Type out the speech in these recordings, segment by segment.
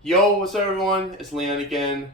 Yo, what's up, everyone? It's Leon again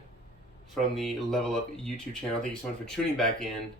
from the Level Up YouTube channel. Thank you so much for tuning back in.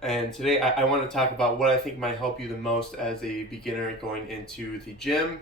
And today I want to talk about what I think might help you the most as a beginner going into the gym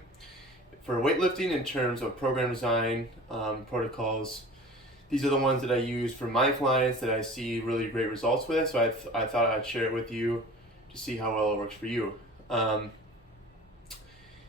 for weightlifting in terms of program design, protocols. These are the ones that I use for my clients that I see really great results with. So I thought I'd share it with you to see how well it works for you. Um,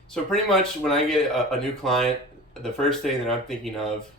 so pretty much when I get a new client, the first thing that I'm thinking of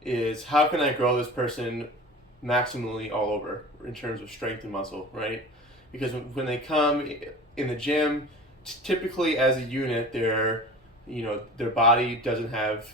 is how can I grow this person maximally all over in terms of strength and muscle, right? Because when they come in the gym, typically as a unit, their body doesn't have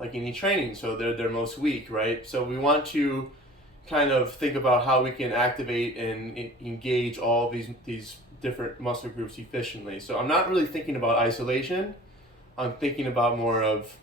like any training, so they're their most weak, right? So we want to kind of think about how we can activate and engage all these different muscle groups efficiently. So I'm not really thinking about isolation. I'm thinking about more of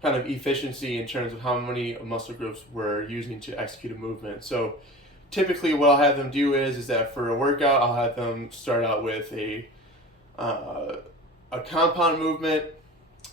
kind of efficiency in terms of how many muscle groups we're using to execute a movement. So typically what I'll have them do is that for a workout, I'll have them start out with uh, a compound movement,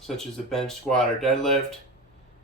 such as a bench, squat, or deadlift.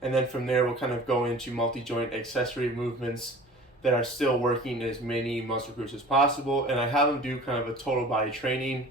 And then from there, we'll kind of go into multi-joint accessory movements that are still working as many muscle groups as possible. And I have them do kind of a total body training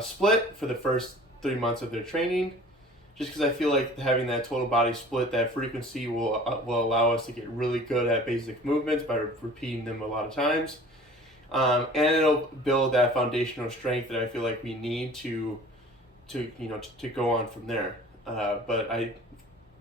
split for the first 3 months of their training, just because I feel like having that total body split, that frequency will allow us to get really good at basic movements by repeating them a lot of times, and it'll build that foundational strength that I feel like we need to go on from there. But I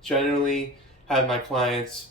generally have my clients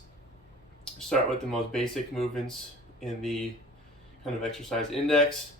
start with the most basic movements in the kind of exercise index.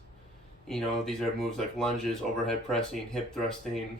These are moves like lunges, overhead pressing, hip thrusting,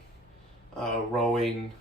rowing,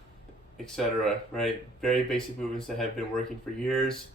etc. Right? Very basic movements that have been working for years,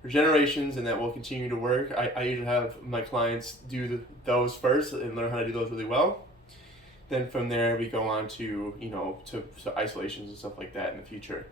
for generations, and that will continue to work. I usually have my clients do those first and learn how to do those really well. Then from there we go on to isolations and stuff like that in the future.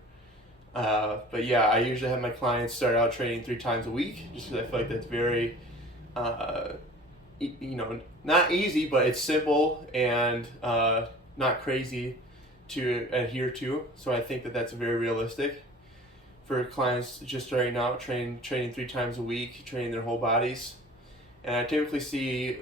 But yeah, I usually have my clients start out training 3 times a week, just because I feel like that's very not easy, but it's simple and not crazy to adhere to. So I think that that's very realistic for clients just starting out, training 3 times a week, training their whole bodies. And I typically see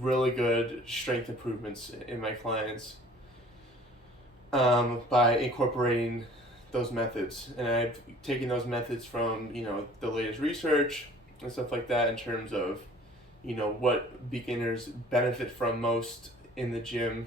really good strength improvements in my clients by incorporating those methods. And I've taken those methods from the latest research and stuff like that in terms of what beginners benefit from most in the gym.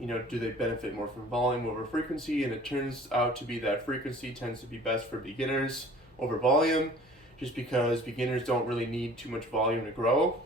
Do they benefit more from volume over frequency? And it turns out to be that frequency tends to be best for beginners over volume, just because beginners don't really need too much volume to grow.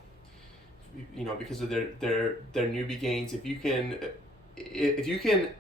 Because of their newbie gains. If you can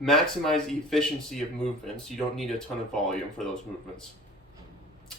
maximize the efficiency of movements, you don't need a ton of volume for those movements.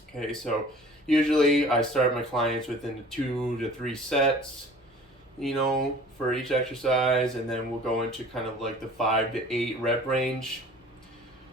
Okay, so usually I start my clients within 2 to 3 sets, for each exercise, and then we'll go into kind of like the 5 to 8 rep range,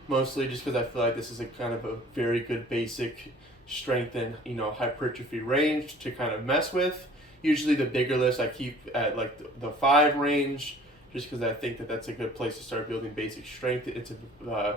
mostly just because I feel like this is a kind of a very good basic strength and hypertrophy range to kind of mess with. Usually the bigger lifts I keep at like the 5 range, just because I think that that's a good place to start building basic strength. It's a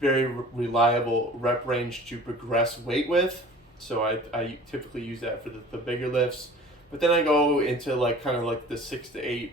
very reliable rep range to progress weight with. So I typically use that for the bigger lifts. But then I go into like kind of like the 6 to 8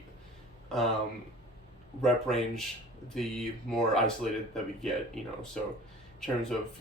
rep range, the more isolated that we get, So in terms of,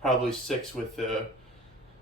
probably 6 with the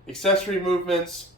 accessory movements,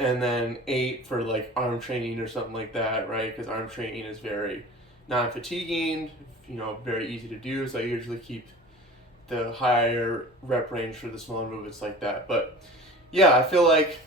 and then 8 for like arm training or something like that, right? Because arm training is very non-fatiguing, very easy to do. So I usually keep the higher rep range for the smaller movements like that. But yeah, I feel like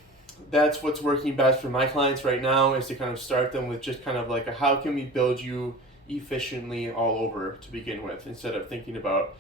that's what's working best for my clients right now, is to kind of start them with just kind of like how can we build you efficiently all over to begin with, instead of thinking about,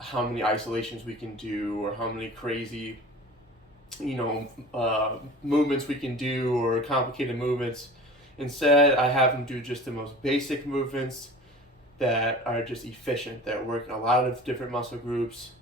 how many isolations we can do or how many crazy movements we can do or complicated movements. Instead, I have them do just the most basic movements that are just efficient, that work a lot of different muscle groups.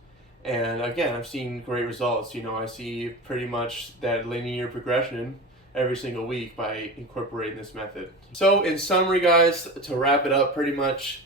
And again, I've seen great results. I see pretty much that linear progression every single week by incorporating this method. So in summary, guys, to wrap it up, pretty much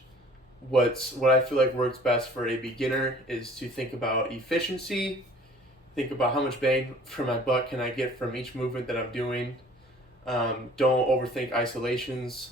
what I feel like works best for a beginner is to think about efficiency, think about how much bang for my buck can I get from each movement that I'm doing. Don't overthink isolations.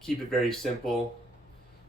Keep it very simple.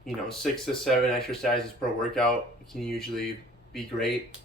6 to 7 exercises per workout can usually be great.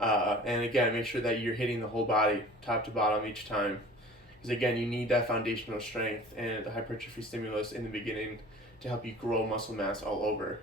And again, make sure that you're hitting the whole body, top to bottom each time. Because again, you need that foundational strength and the hypertrophy stimulus in the beginning to help you grow muscle mass all over.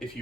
If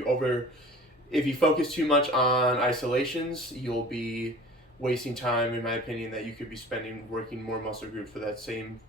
you focus too much on isolations, you'll be wasting time, in my opinion, that you could be spending working more muscle groups for that same,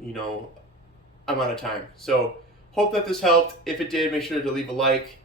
amount of time. So hope that this helped. If it did, make sure to leave a like,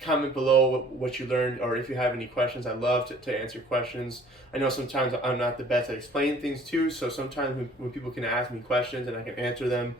comment below what you learned, or if you have any questions. I'd love to answer questions. I know sometimes I'm not the best at explaining things too, so sometimes when people can ask me questions and I can answer them,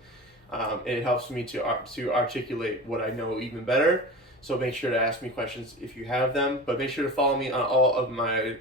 it helps me to articulate what I know even better. So make sure to ask me questions if you have them, but make sure to follow me on all of my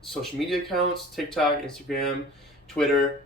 social media accounts: TikTok, Instagram, Twitter.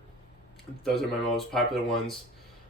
Those are my most popular ones.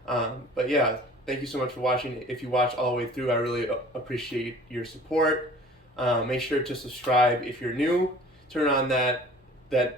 But yeah, thank you so much for watching. If you watch all the way through, I really appreciate your support. Make sure to subscribe if you're new. Turn on that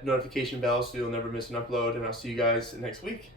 notification bell so you'll never miss an upload, and I'll see you guys next week.